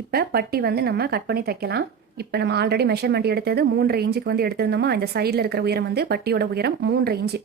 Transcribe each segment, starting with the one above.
இப்போ பட்டி வந்து நம்ம கட் பண்ணி தைக்கலாம். இப்போ நம்ம ஆல்ரெடி மெஷர்மெண்ட் எடுத்தது 3.5 இன்ச்சுக்கு வந்து எடுத்திருந்தோமா, இந்த சைடில் இருக்கிற உயரம் வந்து பட்டியோட உயரம் 3.5 இன்ச்சு.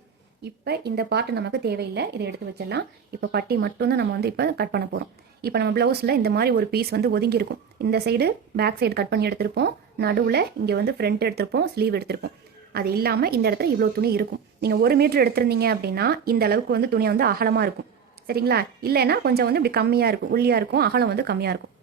இப்போ இந்த பார்ட் நமக்கு தேவையில்லை, இதை எடுத்து வச்சிடலாம். இப்போ பட்டி மட்டும்தான் நம்ம வந்து இப்போ கட் பண்ண போகிறோம். இப்போ நம்ம ப்ளவுஸில் இந்த மாதிரி ஒரு பீஸ் வந்து ஒதுங்கி இருக்கும். இந்த சைடு பேக் சைடு கட் பண்ணி எடுத்திருப்போம், நடுவில் இங்கே வந்து ஃப்ரண்ட் எடுத்திருப்போம், ஸ்லீவ் எடுத்திருப்போம். அது இல்லாமல் இந்த இடத்துல இவ்வளோ துணி இருக்கும். நீங்கள் 1 மீட்டர் எடுத்திருந்தீங்க அப்படின்னா இந்த அளவுக்கு வந்து துணி வந்து அகலமாக இருக்கும். சரிங்களா? இல்லைன்னா கொஞ்சம் வந்து இப்படி கம்மியாக இருக்கும், ஒல்லியாக இருக்கும், அகலம் வந்து கம்மியாக இருக்கும்.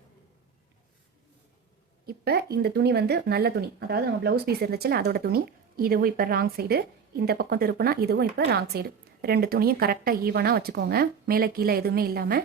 இப்போ இந்த துணி வந்து நல்ல துணி, அதாவது நம்ம ப்ளவுஸ் பீஸ் இருந்துச்சுல அதோட துணி. இதுவும் இப்போ ராங் சைடு, இந்த பக்கம் திருப்புனா இதுவும் இப்போ ராங் சைடு. 2 துணியும் கரெக்டாக ஈவனாக வச்சுக்கோங்க, மேலே கீழே எதுவுமே இல்லாமல்.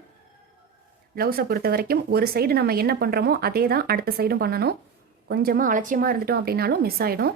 ப்ளவுஸை பொறுத்த வரைக்கும் ஒரு சைடு நம்ம என்ன பண்ணுறோமோ அதே தான் அடுத்த சைடும் பண்ணணும். கொஞ்சமாக அலட்சியமாக இருந்துட்டோம் அப்படின்னாலும் மிஸ் ஆகிடும்.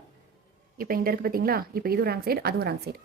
இப்போ இந்த இருக்குது பார்த்தீங்களா, இப்போ இதுவும் ராங் சைடு, அதுவும் ராங் சைடு.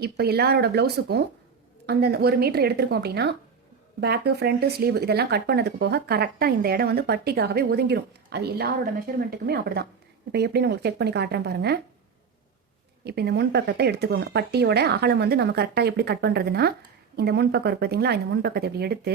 இப்போ எல்லாரோட ப்ளவுஸுக்கும் அந்த 1 மீட்டர் எடுத்திருக்கோம் அப்படின்னா பேக்கு ஃப்ரண்ட்டு ஸ்லீவ் இதெல்லாம் கட் பண்ணதுக்கு போக கரெக்டாக இந்த இடம் வந்து பட்டிக்காகவே ஒதுங்கிடும். அது எல்லாரோட மெஷர்மெண்ட்டுக்குமே அப்படி தான். இப்போ எப்படின்னு உங்களுக்கு செக் பண்ணி காட்டுறேன் பாருங்கள். இப்போ இந்த முன்பக்கத்தை எடுத்துக்கோங்க. பட்டியோட அகலம் வந்து நம்ம கரெக்டாக எப்படி கட் பண்ணுறதுன்னா, இந்த முன்பக்கம் இருக்குது பார்த்தீங்களா, இந்த முன்பக்கத்தை இப்படி எடுத்து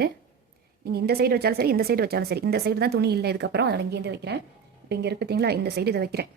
நீங்கள் இந்த சைடு வச்சாலும் சரி, இந்த சைடு வச்சாலும் சரி, இந்த சைடு தான் துணி இல்லை இதுக்கப்புறம், அதனால் இங்கேருந்து வைக்கிறேன். இப்போ இங்கே இருக்குது பார்த்தீங்களா, இந்த சைடு இதை வைக்கிறேன்.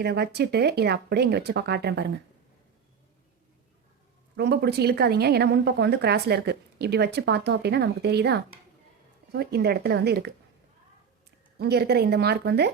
இதை வச்சுட்டு இதை அப்படியே இங்கே வச்சு காட்டுறேன் பாருங்கள். ரொம்ப பிடிச்சி இழுக்காதீங்க, ஏன்னா முன்பக்கம் வந்து கிராஸில் இருக்குது. இப்படி வச்சு பார்த்தோம் அப்படின்னா நமக்கு தெரியுதா. ஸோ இந்த இடத்துல வந்து இருக்குது. இங்கே இருக்கிற இந்த மார்க் வந்து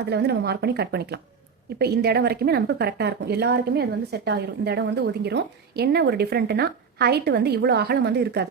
அதில் வந்து நம்ம மார்க் பண்ணி கட் பண்ணிக்கலாம். இப்போ இந்த இடம் வரைக்குமே நமக்கு கரெக்டாக இருக்கும், எல்லாருக்குமே அது வந்து செட் ஆகிரும். இந்த இடம் வந்து ஒதுங்கிரும். என்ன ஒரு டிஃப்ரெண்ட்னா, ஹைட்டு வந்து இவ்வளோ அகலம் வந்து இருக்காது,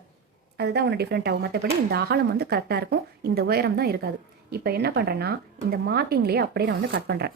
அதுதான் ஒன்று டிஃப்ரெண்ட் ஆகும். மற்றபடி இந்த அகலம் வந்து கரெக்டாக இருக்கும், இந்த உயரம் தான் இருக்காது. இப்போ என்ன பண்ணுறேன்னா, இந்த மார்க்கிங்லேயே அப்படியே நான் வந்து கட் பண்ணுறேன்.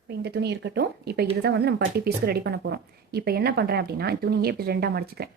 இப்போ இந்த துணி இருக்கட்டும். இப்போ இதுதான் வந்து நம்ம பட்டி பீஸ்க்கு ரெடி பண்ண போகிறோம். இப்போ என்ன பண்ணுறேன் அப்படின்னா, துணியை இப்படி 2ஆக மடிச்சுக்கிறேன்.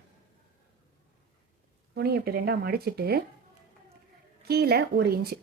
துணியை இப்படி 2ஆக மடிச்சுட்டு கீழே 1 இன்ச்சு.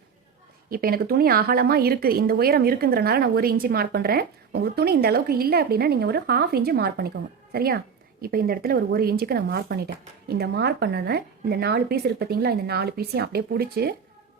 இப்போ எனக்கு துணி அகலமாக இருக்குது, இந்த உயரம் இருக்குங்கிறனால நான் 1 இன்ச்சு மார்க் பண்ணுறேன். உங்களுக்கு துணி இந்த அளவுக்கு இல்லை அப்படின்னா நீங்கள் ஒரு 1/2 இன்ச்சு மார்க் பண்ணிக்கோங்க. சரியா? இப்போ இந்த இடத்துல ஒரு 1 இன்ச்சுக்கு நான் மார்க் பண்ணிட்டேன். இந்த மார்க் பண்ணதை இந்த 4 பீஸ் இருக்குது பார்த்தீங்களா, இந்த 4 பீஸையும் அப்படியே பிடிச்சி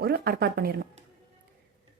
ஒரு அர்க்காட் பண்ணிடணும்.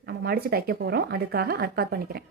நம்ம மடித்து தைக்க போகிறோம், அதுக்காக அர்க்காட் பண்ணிக்கிறேன்.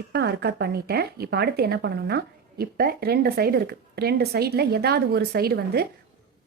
இப்போ அர்க்காட் பண்ணிட்டேன். இப்போ அடுத்து என்ன பண்ணணும்னா, இப்போ 2 சைடு இருக்குது, 2 சைடில் ஏதாவது ஒரு சைடு வந்து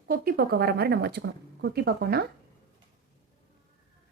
கொக்கி பக்கம் வர மாதிரி நம்ம வச்சுக்கணும். கொக்கி பக்கம்னா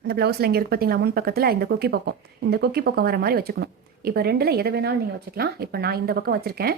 அந்த ப்ளவுஸில் இங்கே இருக்குது பார்த்தீங்களா, முன் பக்கத்தில் இந்த கொக்கி பக்கம், இந்த கொக்கி பக்கம் வர மாதிரி வச்சுக்கணும். இப்போ 2ல் எதை வேணாலும் நீங்கள் வச்சுக்கலாம். இப்போ நான் இந்த பக்கம் வச்சுருக்கேன்.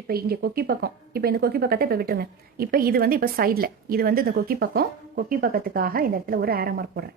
இப்போ இங்கே கொக்கி பக்கம், இப்போ இந்த கொக்கி பக்கத்தை இப்போ விட்டுருங்க. இப்போ இது வந்து இப்போ சைடில், இது வந்து இந்த கொக்கி பக்கம். கொக்கி பக்கத்துக்காக இந்த இடத்துல ஒரு ஏரோ மார்க் போடுறேன்.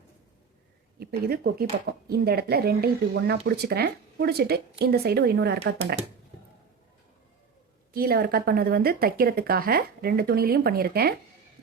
இப்போ இது கொக்கி பக்கம். இந்த இடத்துல 2ஐயும் இப்படி ஒன்றா பிடிச்சிக்கிறேன். பிடிச்சிட்டு இந்த சைடு இன்னொரு அர்க்காட் பண்ணுறேன். கீழே அர்க்காட் பண்ணது வந்து தைக்கிறதுக்காக 2 துணிலையும் பண்ணியிருக்கேன்.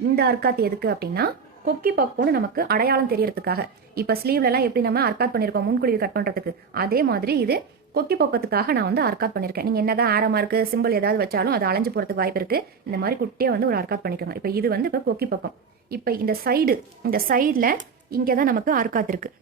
இந்த அர்க்காத் எதுக்கு அப்படின்னா, கொக்கி பக்கம்னு நமக்கு அடையாளம் தெரியறதுக்காக. இப்போ ஸ்லீவ்லலாம் எப்படி நம்ம அர்க்காட் பண்ணியிருக்கோம் முன்குழிவு கட் பண்ணுறதுக்கு, அதே மாதிரி இது கொக்கி பக்கத்துக்காக நான் வந்து அர்க்காட் பண்ணியிருக்கேன். நீங்கள் என்னதான் ஆரோ மார்க்கு சிம்பிள் ஏதாவது வச்சாலும் அது அலைஞ்சு போகிறதுக்கு வாய்ப்பு இருக்குது. இந்த மாதிரி குட்டியாக வந்து ஒரு அர்க்காட் பண்ணிக்கோங்க. இப்போ இது வந்து இப்போ கொக்கி பக்கம். இப்போ இந்த சைடு, இந்த சைடில் இங்கே தான் நமக்கு அர்க்காத் இருக்குது.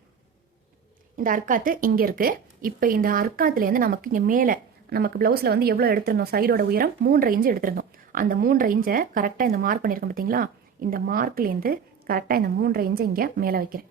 இந்த அர்க்காத்து இங்கே இருக்குது. இப்போ இந்த அர்க்காத்துலேருந்து நமக்கு இங்கே மேலே நமக்கு ப்ளவுஸில் வந்து எவ்வளோ எடுத்திருந்தோம், சைடோட உயரம் 3.5 இன்ச்சு எடுத்திருந்தோம். அந்த 3.5 இன்ச்சை கரெக்டாக இந்த மார்க் பண்ணியிருக்கோம் பார்த்தீங்களா, இந்த மார்க்லேருந்து கரெக்டாக இந்த 3.5 இன்ச்சை இங்கே மேலே வைக்கிறேன்.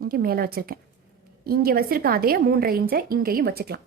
இங்கே மேலே வச்சுருக்கேன். இங்கே வச்சுருக்க அதே 3.5 இன்ச்சை இங்கேயும் வச்சுக்கலாம்.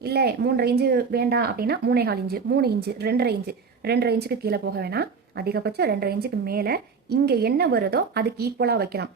இல்லை 3.5 இன்ச்சு வேண்டாம் அப்படின்னா 3.25 இன்ச்சு, 3 இன்ச்சு, 2.5 இன்ச்சு, 2.5 இன்ச்சுக்கு கீழே போக வேணாம். அதிகபட்சம் 2.5 இன்ச்சுக்கு மேலே இங்கே என்ன வருதோ அதுக்கு ஈக்குவலாக வைக்கலாம்.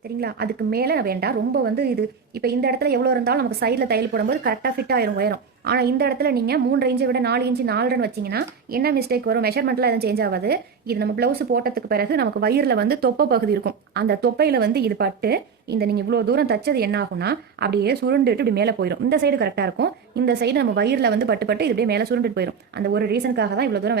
சரிங்களா? அதுக்கு மேலே வேண்டாம். ரொம்ப வந்து இது இப்போ இந்த இடத்துல எவ்வளோ இருந்தாலும் நமக்கு சைடில் தையல் போடும்போது கரெக்டாக ஃபிட் ஆயிரும் உயரம். ஆனால் இந்த இடத்துல நீங்கள் 3.5 இன்ச்சை விட 4 இன்ச்சு 4.5 வச்சிங்கன்னா என்ன மிஸ்டேக் வரும், மெஷர்மெண்ட்டில் எதுவும் சேஞ்ச் ஆகாது. இது நம்ம ப்ளவுஸ் போட்டதுக்கு பிறகு நமக்கு வயிறில் வந்து தொப்பை பகுதி இருக்கும், அந்த தொப்பையில் வந்து இது பட்டு இந்த நீங்கள் இவ்வளோ தூரம் தச்சது என்ன ஆகும்னா அப்படியே சுருண்டுட்டு இப்படி மேலே போயிடும். இந்த சைடு கரெக்டாக இருக்கும், இந்த சைடு நம்ம வயிறில் வந்து பட்டு இது இப்படியே மேலே சுருண்டுட்டு போயிடும். அந்த ஒரு ரீசனுக்காக தான் இவ்வளோ தூரம்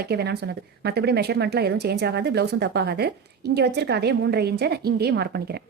வைக்க வேணாம்னு சொன்னது. மற்றபடி மெஷர்மெண்ட்டில் எதுவும் சேஞ்ச் ஆகாது, ப்ளவுஸும் தப்பாகாது. இங்கே வச்சிருக்க அதே 3.5 இன்ச்சை இங்கேயே மார்க் பண்ணிக்கிறேன்.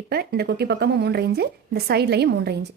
இப்போ இந்த கொக்கி பக்கமும் 3.5 இன்ச்சு, இந்த சைட்லையும் 3.5 இன்ச்சு.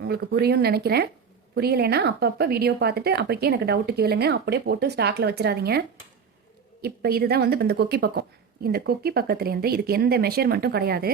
உங்களுக்கு புரியும்னு நினைக்கிறேன். புரியலைன்னா அப்பப்போ வீடியோ பார்த்துட்டு அப்போக்கே எனக்கு டவுட்டு கேளுங்க, அப்படியே போட்டு ஸ்டாக்கில் வச்சிடாதீங்க. இப்போ இதுதான் வந்து இந்த கொக்கி பக்கம். இந்த கொக்கி பக்கத்துலேருந்து இதுக்கு எந்த மெஷர்மெண்ட்டும் கிடையாது.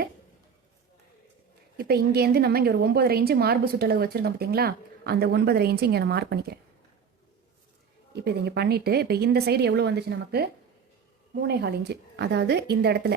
இப்போ இங்கேருந்து நம்ம இங்கே ஒரு 9.5 இன்ச்சு மார்பு சுற்றளவு வச்சுருந்தோம் பார்த்தீங்களா, அந்த 9.5 இன்ச்சு இங்கே நான் மார்க் பண்ணிக்கிறேன். இப்போ இது இங்கே பண்ணிவிட்டு இப்போ இந்த சைடு எவ்வளோ வந்துச்சு நமக்கு 3.25 இன்ச்சு. அதாவது இந்த இடத்துல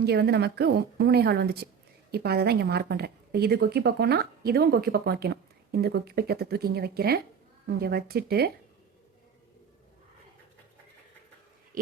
இங்கே வந்து நமக்கு 3.25 வந்துச்சு. இப்போ அதை தான் இங்கே மார்க் பண்ணுறேன். இப்போ இது கொக்கி பக்கம்னா இதுவும் கொக்கி பக்கம் வைக்கணும். இந்த கொக்கி பக்கத்தை தூக்கி இங்கே வைக்கிறேன். இங்கே வச்சுட்டு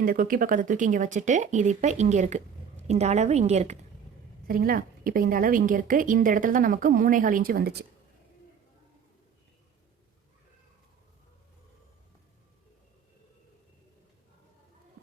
இந்த கொக்கி பக்கத்தை தூக்கி இங்கே வச்சுட்டு இது இப்போ இங்கே இருக்குது, இந்த அளவு இங்கே இருக்குது. சரிங்களா? இப்போ இந்த அளவு இங்கே இருக்குது. இந்த இடத்துல தான் நமக்கு 3.25 இன்ச்சு வந்துச்சு.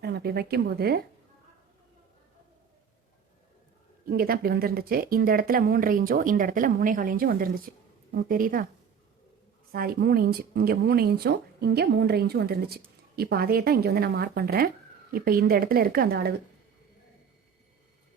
நம்ம இப்படி வைக்கும்போது இங்கே தான் இப்படி வந்துருந்துச்சு. இந்த இடத்துல 3.5 இன்ச்சும் இந்த இடத்துல 3.25 இன்ச்சும் வந்துருந்துச்சு. உங்களுக்கு தெரியுதா? Sorry, 3 inch. இங்கே 3 இன்ச்சும் இங்கே 3.5 இன்ச்சும் வந்துருந்துச்சு. இப்போ அதே தான் இங்கே வந்து நான் மார்க் பண்ணுறேன். இப்போ இந்த இடத்துல இருக்குது அந்த அளவு,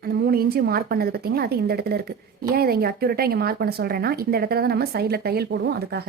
அந்த 3 இன்ச்சு மார்க் பண்ணது பார்த்தீங்களா, அது இந்த இடத்துல இருக்குது. ஏன் இதை இங்கே அக்யூரேட்டாக இங்கே மார்க் பண்ண சொல்கிறேன்னா, இந்த இடத்துல தான் நம்ம சைடில் தையல் போடுவோம், அதுக்காக.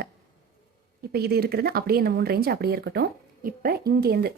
இப்போ இது இருக்கிறது அப்படியே இந்த 3.5 இன்ச்சு அப்படியே இருக்கட்டும். இப்போ இங்கேருந்து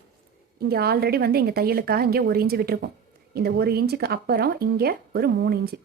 இங்கே ஆல்ரெடி வந்து இங்கே தையலுக்காக இங்கே 1 இன்ச்சு விட்டுருக்கோம். இந்த 1 இன்ச்சுக்கு அப்புறம் இங்கே ஒரு 3 இன்ச்சு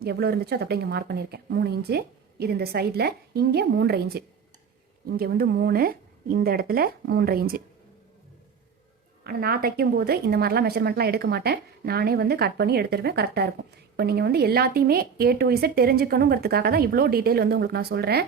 எவ்வளோ இருந்துச்சோ அதை அப்படியே இங்கே மார்க் பண்ணியிருக்கேன். 3 இன்ச்சு இது இந்த சைடில், இங்கே 3.5 இன்ச்சு, இங்கே வந்து 3, இந்த இடத்துல 3.5 இன்ச்சு. ஆனால் நான் தைக்கும்போது இந்த மாதிரிலாம் மெஷர்மெண்ட்லாம் எடுக்க மாட்டேன். நானே வந்து கட் பண்ணி எடுத்துருவேன், கரெக்டாக இருக்கும். இப்போ நீங்கள் வந்து எல்லாத்தையுமே A to Z தெரிஞ்சுக்கணுங்கிறதுக்காக தான் இவ்வளோ டீட்டெயில் வந்து உங்களுக்கு நான் சொல்கிறேன்.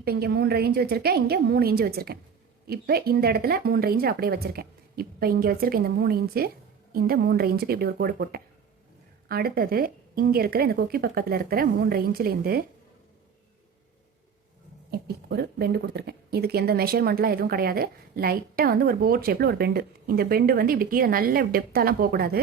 இப்போ இங்கே 3.5 இன்ச்சு வச்சுருக்கேன், இங்கே 3 இன்ச்சு வச்சுருக்கேன். இப்போ இந்த இடத்துல 3.5 இன்ச்சு அப்படியே வச்சுருக்கேன். இப்போ இங்கே வச்சுருக்க இந்த 3 இன்ச்சு இந்த 3.5 இன்ச்சுக்கு இப்படி ஒரு கோடு போட்டேன். அடுத்தது இங்கே இருக்கிற இந்த கொக்கி பக்கத்தில் இருக்கிற 3.5 இன்ச்சுலேருந்து இப்படி ஒரு பெண்டு கொடுத்துருக்கேன். இதுக்கு எந்த மெஷர்மெண்ட்லாம் எதுவும் கிடையாது. லைட்டாக வந்து ஒரு போட் ஷேப்பில் ஒரு பெண்டு. இந்த பெண்டு வந்து இப்படி கீழே நல்ல டெப்த்தாலாம் போகக்கூடாது,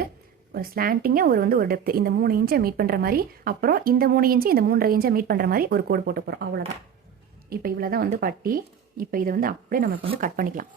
ஒரு ஸ்லாண்டிங்காக ஒரு டெப்த்து. இந்த 3 இன்ச்சை மீட் பண்ணுற மாதிரி, அப்புறம் இந்த 3 இன்ச்சு இந்த 3.5 இன்ச்சை மீட் பண்ணுற மாதிரி ஒரு கோடு போட்டு போகிறோம். அவ்வளோதான். இப்போ இவ்வளோ தான் வந்து பட்டி. இப்போ இதை வந்து அப்படியே நமக்கு வந்து கட் பண்ணிக்கலாம்.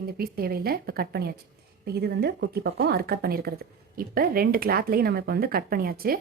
இந்த பீஸ் தேவையில்லை, இப்போ கட் பண்ணியாச்சு. இப்போ இது வந்து கொக்கி பக்கம் அர்க்கட் பண்ணியிருக்கிறது. இப்போ 2 கிளாத்லேயும் நம்ம இப்போ வந்து கட் பண்ணியாச்சு.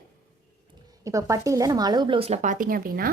இப்போ பட்டியில் நம்ம அளவு ப்ளவுஸில் பார்த்தீங்க அப்படின்னா,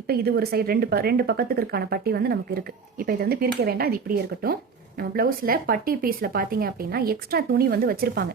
இப்போ இது ஒரு சைடு ரெண்டு பக்கத்துக்கு இருக்கான பட்டி வந்து நமக்கு இருக்குது. இப்போ இதை வந்து பிரிக்க வேண்டாம், இது இப்படியே இருக்கட்டும். நம்ம ப்ளவுஸில் பட்டி பீஸில் பார்த்தீங்க அப்படின்னா எக்ஸ்ட்ரா துணி வந்து வச்சுருப்பாங்க.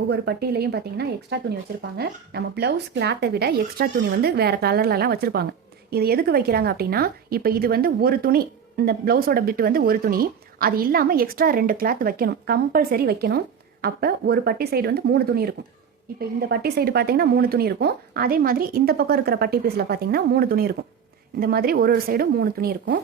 ஒவ்வொரு பட்டியிலையும் பார்த்தீங்கன்னா எக்ஸ்ட்ரா துணி வச்சுருப்பாங்க. நம்ம ப்ளவுஸ் கிளாத்தை விட எக்ஸ்ட்ரா துணி வந்து வேறு கலர்லலாம் வச்சுருப்பாங்க. இது எதுக்கு வைக்கிறாங்க அப்படின்னா, இப்போ இது வந்து ஒரு துணி, இந்த ப்ளவுஸோட பிட் வந்து ஒரு துணி, அது இல்லாமல் எக்ஸ்ட்ரா 2 கிளாத் வைக்கணும், கம்பல்சரி வைக்கணும். அப்போ ஒரு பட்டி சைடு வந்து 3 துணி இருக்கும். இப்போ இந்த பட்டி சைடு பார்த்தீங்கன்னா 3 துணி இருக்கும். அதே மாதிரி இந்த பக்கம் இருக்கிற பட்டி பீஸில் பார்த்தீங்கன்னா 3 துணி இருக்கும். இந்த மாதிரி ஒரு சைடும் 3 துணி இருக்கும்.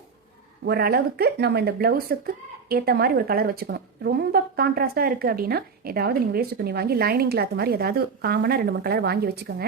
ஓரளவுக்கு நம்ம இந்த ப்ளவுஸுக்கு ஏற்ற மாதிரி ஒரு கலர் வச்சுக்கணும். ரொம்ப கான்ட்ராஸ்டாக இருக்குது அப்படின்னா ஏதாவது நீங்கள் வேஸ்ட் துணி வாங்கி லைனிங் கிளாத் மாதிரி ஏதாவது காமனாக 2-3 கலர் வாங்கி வச்சுக்கோங்க.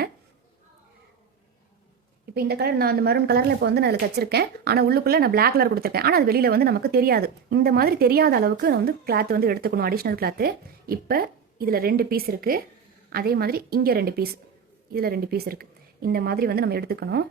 இப்போ இந்த கலர் நான் அந்த மரூன் கலரில் இப்போ வந்து நான் அதில் தச்சிருக்கேன். ஆனால் உள்ளுக்குள்ளே நான் பிளாக் கலர் கொடுத்துருக்கேன். ஆனால் அது வெளியில் வந்து நமக்கு தெரியாது. இந்த மாதிரி தெரியாத அளவுக்கு நான் வந்து கிளாத் வந்து எடுத்துக்கணும், அடிஷ்னல் கிளாத்து. இப்போ இதில் 2 பீஸ் இருக்குது. அதே மாதிரி இங்கே 2 பீஸ், இதில் 2 பீஸ் இருக்குது. இந்த மாதிரி வந்து நம்ம எடுத்துக்கணும்.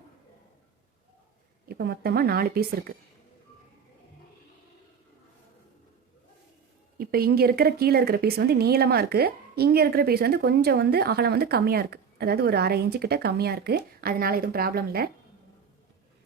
இப்போ மொத்தமாக 4 பீஸ் இருக்குது. இப்போ இங்கே இருக்கிற கீழே இருக்கிற பீஸ் வந்து நீளமாக இருக்குது. இங்கே இருக்கிற பீஸ் வந்து கொஞ்சம் வந்து அகலம் வந்து கம்மியாக இருக்குது. அதாவது ஒரு 1/2 இன்ச்சு கிட்ட கம்மியாக இருக்குது. அதனால எதுவும் ப்ராப்ளம் இல்லை.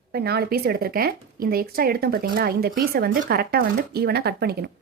இப்போ 4 பீஸ் எடுத்திருக்கேன். இந்த எக்ஸ்ட்ரா எடுத்தோம் பார்த்தீங்களா, இந்த பீஸை வந்து கரெக்டாக வந்து ஈவனாக கட் பண்ணிக்கணும்.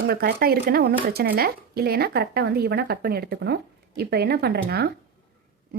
உங்களுக்கு கரெக்டாக இருக்குன்னா ஒன்றும் பிரச்சனை இல்லை, இல்லைன்னா கரெக்டாக வந்து ஈவனாக கட் பண்ணி எடுத்துக்கணும். இப்போ என்ன பண்ணுறேன்னா,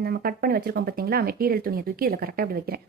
நம்ம கட் பண்ணி வச்சுருக்கோம் பார்த்தீங்களா, மெட்டீரியல் துணியை தூக்கி இதில் கரெக்டாக இப்படி வைக்கிறேன்.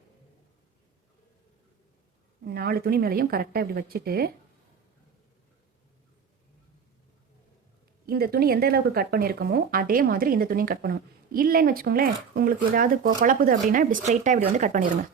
4 துணி மேலேயும் கரெக்டாக இப்படி வச்சுட்டு, இந்த துணி எந்த அளவுக்கு கட் பண்ணியிருக்கோமோ அதே மாதிரி இந்த துணியும் கட் பண்ணணும். இல்லைன்னு வச்சுக்கோங்களேன், உங்களுக்கு ஏதாவது குழப்புது அப்படின்னா இப்படி ஸ்ட்ரைட்டாக இப்படி வந்து கட் பண்ணிடுங்க.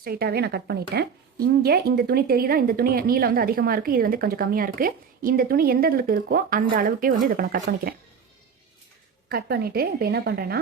ஸ்ட்ரைட்டாகவே நான் கட் பண்ணிட்டேன். இங்கே இந்த துணி தெரியுதா, இந்த துணி நீளம் வந்து அதிகமாக இருக்குது, இது வந்து கொஞ்சம் கம்மியாக இருக்குது. இந்த துணி எந்த அளவுக்கு இருக்கோ அந்த அளவுக்கே வந்து இதை நான் கட் பண்ணிக்கிறேன். கட் பண்ணிவிட்டு இப்போ என்ன பண்ணுறேன்னா,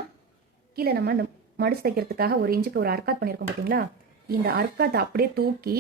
கீழே நம்ம இந்த மடிச்சு தைக்கிறதுக்காக 1 இன்ச்சுக்கு ஒரு அர்க்காத் பண்ணியிருக்கோம் பார்த்தீங்களா, இந்த அர்க்காத்தை அப்படியே தூக்கி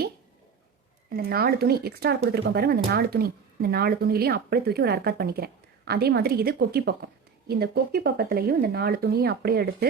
இந்த 4 துணி எக்ஸ்ட்ரா கொடுத்துருக்கோம் பாருங்கள், அந்த 4 துணி, இந்த 4 துணியிலையும் அப்படியே தூக்கி ஒரு அர்க்காத் பண்ணிக்கிறேன். அதே மாதிரி இது கொக்கி பக்கம், இந்த கொக்கி பக்கத்துலையும் இந்த 4 துணியை அப்படியே எடுத்து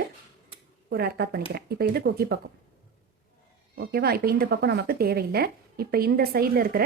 ஒரு அர்க்காத் பண்ணிக்கிறேன். இப்போ இது கொக்கி பக்கம், ஓகேவா? இப்போ இந்த பக்கம் நமக்கு தேவையில்லை. இப்போ இந்த சைடில் இருக்கிற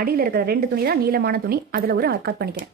அடியில் இருக்கிற 2 துணி தான் நீளமான துணி, அதில் ஒரு அர்க்காத் பண்ணிக்கிறேன்.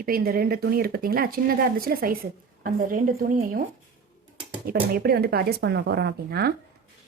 இப்போ இந்த 2 துணி இருக்கு பார்த்தீங்களா, சின்னதாக இருந்துச்சுல சைஸு, அந்த 2 துணியையும் இப்போ நம்ம எப்படி வந்து இப்போ அட்ஜஸ்ட் பண்ண போகிறோம் அப்படின்னா,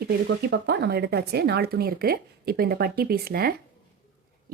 இப்போ இது கொக்கி பக்கம் நம்ம எடுத்தாச்சு, 4 துணி இருக்குது. இப்போ இந்த பட்டி பீஸில்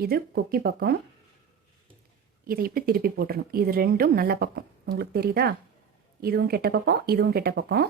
இது கொக்கி பக்கம், இதை இப்படி திருப்பி போட்டுடணும். இது 2ம் நல்ல பக்கம், உங்களுக்கு தெரியுதா? இதுவும் கெட்ட பக்கம், இதுவும் கெட்ட பக்கம்.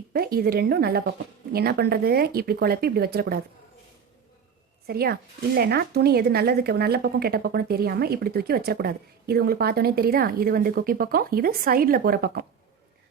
இப்போ இது 2ம் நல்ல பக்கம். என்ன பண்ணுறது, இப்படி குழப்பி இப்படி வச்சிடக்கூடாது, சரியா? இல்லைன்னா துணி எது நல்லதுக்கு நல்ல பக்கம் கெட்ட பக்கம்னு தெரியாமல் இப்படி தூக்கி வச்சிடக்கூடாது. இது உங்களுக்கு பார்த்தோன்னே தெரியுதா? இது வந்து கொக்கி பக்கம், இது சைடில் போகிற பக்கம்.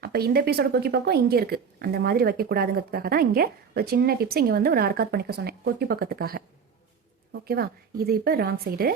அப்போ இந்த பீஸோட கொக்கி பக்கம் இங்கே இருக்குது. அந்த மாதிரி வைக்கக்கூடாதுங்கிறதுக்காக தான் இங்கே ஒரு சின்ன டிப்ஸ் இங்கே வந்து ஒரு அர்க்காத் பண்ணிக்க சொன்னேன் கொக்கி பக்கத்துக்காக. ஓகேவா? இது இப்போ ராங் சைடு,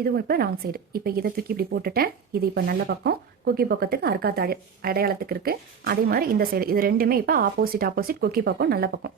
இதுவும் இப்போ ராங் சைடு. இப்போ இதை தூக்கி இப்படி போட்டுட்டேன். இது இப்போ நல்ல பக்கம், கொக்கி பக்கத்துக்கு அர்க்காத் அடையாளத்துக்கு இருக்குது. அதே மாதிரி இந்த சைடு, இது ரெண்டுமே இப்போ ஆப்போசிட் கொக்கி பக்கம் நல்ல பக்கம்.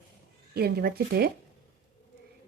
இதை இங்கே வச்சுட்டு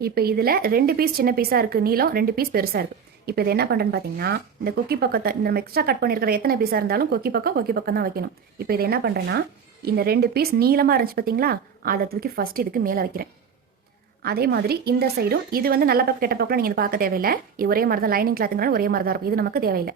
இப்போ இதில் 2 பீஸ் சின்ன பீஸாக இருக்குது, நீளம் 2 பீஸ் பெருசாக இருக்குது. இப்போ இது என்ன பண்ணுறேன்னு பார்த்தீங்கன்னா, இந்த கொக்கி பக்கத்தை நம்ம எக்ஸ்ட்ரா கட் பண்ணியிருக்கிற எத்தனை பீஸாக இருந்தாலும் கொக்கி பக்கம் தான் வைக்கணும். இப்போ இதை என்ன பண்ணுறேன்னா, இந்த 2 பீஸ் நீளமாக இருந்துச்சு பார்த்தீங்களா, அதை தூக்கி ஃபஸ்ட் இதுக்கு மேலே வைக்கிறேன். அதே மாதிரி இந்த சைடும், இது வந்து நல்ல பக்கம் கெட்ட பக்கம் நீங்கள் இது பார்க்க தேவையில்லை. இது ஒரே மாதிரி தான், லைனிங் கிளாத்துங்கிறனால ஒரே மாதிரி தான் இருக்கும். இது நமக்கு தேவையில்லை.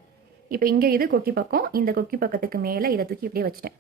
இப்போ இங்கே இது கொக்கி பக்கம், இந்த கொக்கி பக்கத்துக்கு மேலே இதை தூக்கி இப்படியே வச்சுட்டேன்.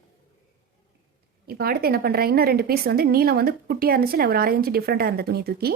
இப்போ அடுத்து என்ன பண்ணுறேன், இன்னும் 2 பீஸ் வந்து நீளம் வந்து குட்டியாக இருந்துச்சு, இல்லை ஒரு 1/2 இன்ச்சு டிஃப்ரெண்ட்டாக இருந்த துணி தூக்கி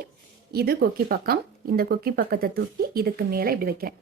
இது கொக்கி பக்கம், இந்த கொக்கி பக்கத்தை தூக்கி இதுக்கு மேலே இப்படி வைக்கிறேன்.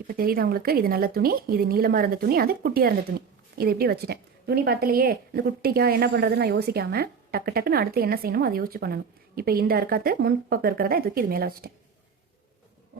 இப்போ தெரியுது உங்களுக்கு? இது நல்ல துணி, இது நீளமாக இருந்த துணி, அது குட்டியாக இருந்த துணி. இது இப்படி வச்சுட்டேன். துணி பத்தலையே, இந்த குட்டிக்காக என்ன பண்ணுறதுன்னு நான் யோசிக்காமல் டக்குன்னு அடுத்து என்ன செய்யணுமோ அதை யோசிச்சு பண்ணணும். இப்போ இந்த அர்க்காத்து முன்பக்கம் இருக்கிறத தூக்கி இது மேலே வச்சுட்டேன்.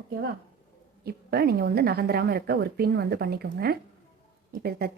ஓகேவா? இப்போ நீங்கள் வந்து நகர்ந்துராமல் இருக்க ஒரு பின் வந்து பண்ணிக்கோங்க. இப்போ இதை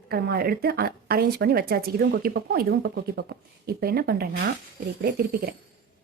எடுத்து அரேஞ்ச் பண்ணி வச்சாச்சு. இதுவும் கொக்கி பக்கம், இதுவும் இப்போ கொக்கி பக்கம். இப்போ என்ன பண்ணுறேன்னா, இதை இப்படியே திருப்பிக்கிறேன்.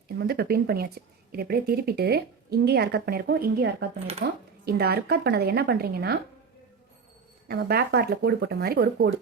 இது வந்து இப்போ பின் பண்ணியாச்சு. இதை இப்படியே திருப்பிட்டு இங்கேயும் அர்க்காத் பண்ணியிருக்கோம், இங்கேயும் அர்க்காத் பண்ணியிருக்கோம். இந்த அர்க்காத் பண்ணதை என்ன பண்ணுறீங்கன்னா, நம்ம பேக் பார்ட்டில் கோடு போட்ட மாதிரி ஒரு கோடு,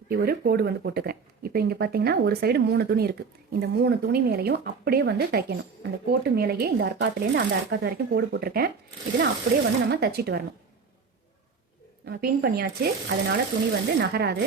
இப்படி ஒரு கோடு வந்து போட்டுக்கிறேன். இப்போ இங்கே பார்த்தீங்கன்னா ஒரு சைடு 3 துணி இருக்குது. இந்த 3 துணி மேலேயும் அப்படியே வந்து தைக்கணும். அந்த கோட்டு மேலேயே இந்த அர்க்காத்துலேருந்து அந்த அர்க்காத்து வரைக்கும் கோடு போட்டிருக்கேன். இதில் அப்படியே வந்து நம்ம தச்சிட்டு வரணும். நம்ம பின் பண்ணியாச்சு, அதனால துணி வந்து நகராது.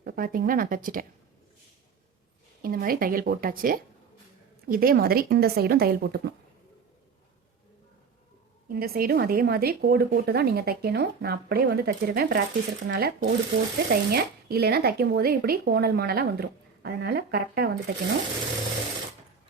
இப்போ பார்த்தீங்கன்னா நான் தச்சிட்டேன். இந்த மாதிரி தையல் போட்டாச்சு. இதே மாதிரி இந்த சைடும் தையல் போட்டுக்கணும். இந்த சைடும் அதே மாதிரி கோடு போட்டு தான் நீங்கள் தைக்கணும். நான் அப்படியே வந்து தைச்சிருவேன், ப்ராக்டிஸ் இருக்கனால கோடு போட்டு தைங்க. இல்லைன்னா தைக்கும் போது இப்படி கோணல் மானலாக வந்துடும். அதனால் கரெக்டாக வந்து தைக்கணும்.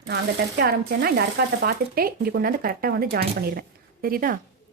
நான் அங்கே தைக்க ஆரம்பித்தேன்னா இந்த அர்க்காத்தை பார்த்துட்டே இங்கே கொண்டாந்து கரெக்டாக வந்து ஜாயின் பண்ணிடுவேன். தெரியுதா?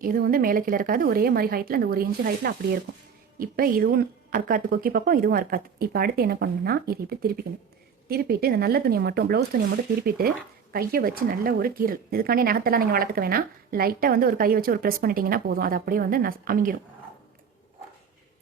இது வந்து மேலே கீழே இருக்காது, ஒரே மாதிரி ஹைட்டில், அந்த 1 இன்ச்சு ஹைட்டில் அப்படியே இருக்கும். இப்போ இதுவும் அர்க்காத்து கொக்கி பக்கம், இதுவும் அர்க்காத்து. இப்போ அடுத்து என்ன பண்ணணும்னா, இது இப்படி திருப்பிக்கணும். திருப்பிட்டு இந்த நல்ல துணியை மட்டும், ப்ளவுஸ் துணியை மட்டும் திருப்பிட்டு கையை வச்சு நல்ல ஒரு கீரல். இதுக்காண்டி நகத்தெல்லாம் நீங்கள் வளர்த்துக்க வேணாம். லைட்டாக வந்து ஒரு கையை வச்சு ஒரு ப்ரெஸ் பண்ணிட்டீங்கன்னா போதும். அது அப்படியே வந்து அமுங்கிடும்.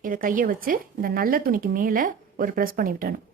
இதை கையை வச்சு இந்த நல்ல துணிக்கு மேலே ஒரு ப்ரெஸ் பண்ணி விட்டணும்.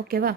ஓகேவா?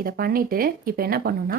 இதை பண்ணிவிட்டு இப்போ என்ன பண்ணணும்னா,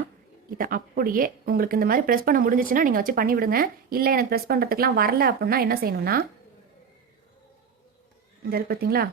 இதை அப்படியே உங்களுக்கு இந்த மாதிரி ப்ரெஸ் பண்ண முடிஞ்சிச்சுன்னா நீங்கள் வச்சு பண்ணி விடுங்க. இல்லை எனக்கு ப்ரெஸ் பண்ணுறதுக்குலாம் வரல அப்படின்னா என்ன செய்யணும்னா, இந்த பார்த்தீங்களா,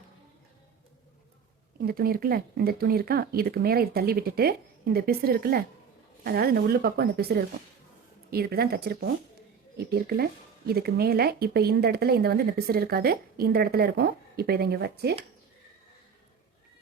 இந்த துணி இருக்குல்ல, இந்த துணி இருக்கா, இதுக்கு மேலே இது தள்ளி விட்டுட்டு இந்த பிசுறு இருக்குல்ல, அதாவது இந்த உள்ளு பக்கம் இந்த பிசுறு இருக்கும், இது இப்படி தான் தச்சிருப்போம். இப்படி இருக்குல்ல, இதுக்கு மேலே இப்போ இந்த இடத்துல இந்த வந்து இந்த பிசுறு இருக்காது, இந்த இடத்துல இருக்கும். இப்போ இதை இங்கே வச்சு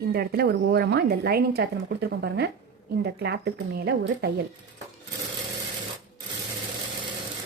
இந்த இடத்துல ஒரு ஓரமாக இந்த லைனிங் கிளாத் நம்ம கொடுத்துருக்கோம் பாருங்கள், இந்த கிளாத்துக்கு மேலே ஒரு தையல்.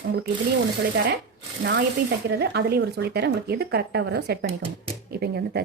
உங்களுக்கு இதுலேயும் ஒன்று சொல்லித்தரேன், நான் எப்பயும் தைக்கிறது அதுலேயும் ஒரு சொல்லித்தரேன். உங்களுக்கு எது கரெக்டாக வரதோ செட் பண்ணிக்கோங்க. இப்போ இங்கே வந்து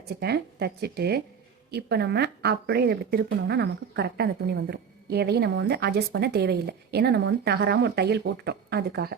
தச்சுட்டு இப்போ நம்ம அப்படியே இதை இப்படி திருப்பினோம்னா நமக்கு கரெக்டாக அந்த துணி வந்துடும். எதையும் நம்ம வந்து அட்ஜஸ்ட் பண்ண தேவையில்லை. ஏன்னா நம்ம வந்து நகராமல் ஒரு தையல் போட்டுட்டோம் அதுக்காக.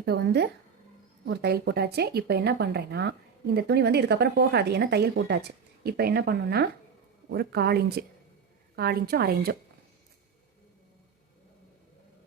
இப்போ வந்து ஒரு தையல் போட்டாச்சு. இப்போ என்ன பண்ணுறேன்னா, இந்த துணி வந்து இதுக்கப்புறம் போகாது, ஏன்னா தையல் போட்டாச்சு. இப்போ என்ன பண்ணணும்னா, ஒரு 1/4 இன்ச்சோ 1/2 இன்ச்சோ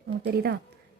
உங்களுக்கு தெரியுதா?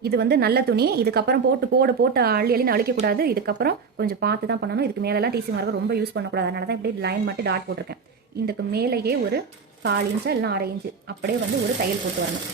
இது வந்து நல்ல துணி. இதுக்கப்புறம் கோடு போட்டு அள்ளி அழிக்கக்கூடாது. இதுக்கப்புறம் கொஞ்சம் பார்த்து தான் பண்ணணும். இதுக்கு மேலெல்லாம் டிசி மார்க்கர் ரொம்ப யூஸ் பண்ணக்கூடாது. அதனால தான் இப்படி லைன் மட்டும் டாட் போட்டிருக்கேன். இதுக்கு மேலேயே ஒரு 1/4 இன்ச்சா இல்லை 1/2 இன்ச்சு அப்படியே வந்து ஒரு தையல் போட்டு வரணும்.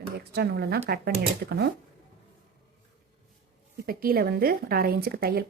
இந்த எக்ஸ்ட்ரா நூலெல்லாம் கட் பண்ணி எடுத்துக்கணும். இப்போ கீழே வந்து ஒரு 1/2 இன்ச்சுக்கு தையல்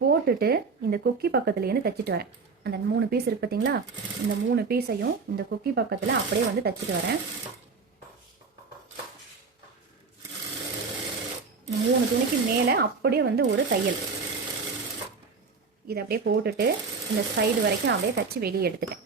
போட்டுட்டு இந்த கொக்கி பக்கத்துலேருந்து தைச்சிட்டு வரேன். அந்த 3 பீஸ் இருக்கு பார்த்தீங்களா, இந்த 3 பீஸையும் இந்த கொக்கி பக்கத்தில் அப்படியே வந்து தைச்சிட்டு வரேன். இந்த 3 துணிக்கு மேலே அப்படியே வந்து ஒரு தையல். இதை அப்படியே போட்டுட்டு இந்த சைடு வரைக்கும் அப்படியே தைச்சி வெளியே எடுத்துட்டேன்.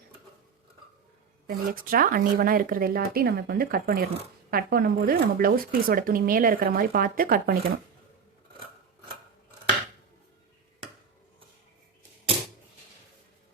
இந்த எக்ஸ்ட்ரா அன்ஈவனாக இருக்கிறது எல்லாத்தையும் நம்ம இப்போ வந்து கட் பண்ணிடணும். கட் பண்ணும்போது நம்ம ப்ளவுஸ் பீஸோட துணி மேலே இருக்கிற மாதிரி பார்த்து கட் பண்ணிக்கணும்.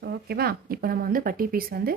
ஓகேவா? இப்போ நம்ம வந்து பட்டி பீஸ் வந்து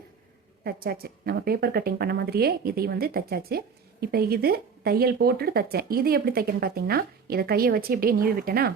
தச்சாச்சு. நம்ம பேப்பர் கட்டிங் பண்ண மாதிரியே இதை வந்து தச்சாச்சு. இப்போ இது தையல் போட்டுட்டு தைச்சேன். இது எப்படி தைக்கிறேன்னு பார்த்தீங்கன்னா, இதை கையை வச்சு இப்படியே நீவி விட்டேன்னா,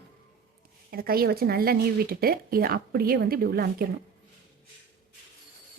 இதை கையை வச்சு நல்லா நீவி விட்டுட்டு இதை அப்படியே வந்து இப்படி உள்ள அமைக்கிடணும்.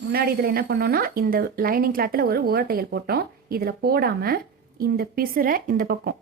முன்னாடி இதில் என்ன பண்ணோம்னா, இந்த லைனிங் கிளாத்தில் ஒரு ஓர தையல் போட்டோம். இதில் போடாமல் இந்த பிசுரை இந்த பக்கம்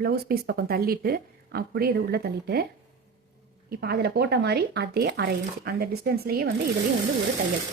ப்ளவுஸ் பீஸ் பக்கம் தள்ளிட்டு அப்படியே இது உள்ளே தள்ளிட்டு, இப்போ அதில் போட்ட மாதிரி அதே 1/2 இன்ச்சு அந்த டிஸ்டன்ஸ்லேயே வந்து இதுலேயும் வந்து ஒரு தையல்.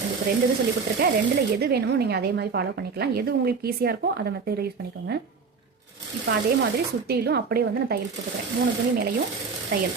உங்களுக்கு 2 இது சொல்லி கொடுத்துருக்கேன். 2ல் எது வேணுமோ நீங்கள் அதே மாதிரி ஃபாலோ பண்ணிக்கலாம். எது உங்களுக்கு ஈஸியாக இருக்கோ அதை மெத்தட் யூஸ் பண்ணிக்கோங்க. இப்போ அதே மாதிரி சுற்றிலும் அப்படியே வந்து நான் தையல் போட்டுக்கிறேன். 3 துணி மேலேயும் தையல்.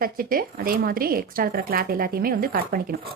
தச்சுட்டு அதே மாதிரி எக்ஸ்ட்ரா இருக்கிற கிளாத் எல்லாத்தையுமே வந்து கட் பண்ணிக்கணும்.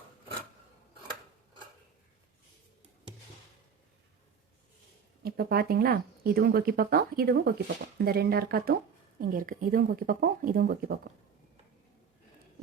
இப்போ பார்த்தீங்களா, இதுவும் கொக்கி பக்கம், இதுவும் கொக்கி பக்கம். இந்த 2 அர்க்காத்தும் இங்கே இருக்குது. இதுவும் கொக்கி பக்கம், இதுவும் கொக்கி பக்கம்.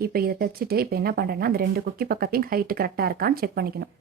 இப்போ இதை தைச்சிட்டு இப்போ என்ன பண்ணுறேன்னா, அந்த 2 கொக்கி பக்கத்தையும் ஹைட்டு கரெக்டாக இருக்கான்னு செக் பண்ணிக்கணும்.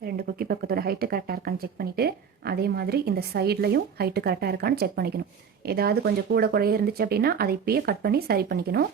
2 கொக்கி பக்கத்தோட ஹைட்டு கரெக்டாக இருக்கான்னு செக் பண்ணிவிட்டு, அதே மாதிரி இந்த சைட்லையும் ஹைட்டு கரெக்டாக இருக்கான்னு செக் பண்ணிக்கணும். ஏதாவது கொஞ்சம் கூட குறைய இருந்துச்சு அப்படின்னா அதை இப்பயே கட் பண்ணி சரி பண்ணிக்கணும்.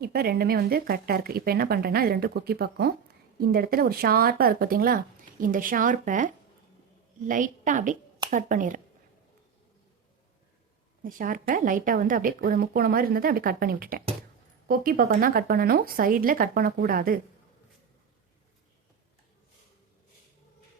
இப்போ ரெண்டுமே வந்து கரெக்டாக இருக்குது. இப்போ என்ன பண்ணுறேன்னா, இது 2 கொக்கி பக்கம் இந்த இடத்துல ஒரு ஷார்ப்பாக இருக்குது பார்த்தீங்களா, இந்த ஷார்ப்பை லைட்டாக அப்படி கட் பண்ணிடுறேன். இந்த ஷார்ப்பை லைட்டாக வந்து அப்படியே ஒரு முக்கோணம் மாதிரி இருந்ததை அப்படி கட் பண்ணி விட்டுட்டேன். கொக்கி பக்கம் தான் கட் பண்ணணும், சைடில் கட் பண்ணக்கூடாது.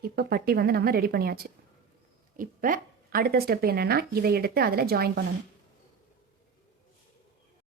இப்போ பட்டி வந்து நம்ம ரெடி பண்ணியாச்சு. இப்போ அடுத்த ஸ்டெப் என்னென்னா, இதை எடுத்து அதில் ஜாயின் பண்ணணும்.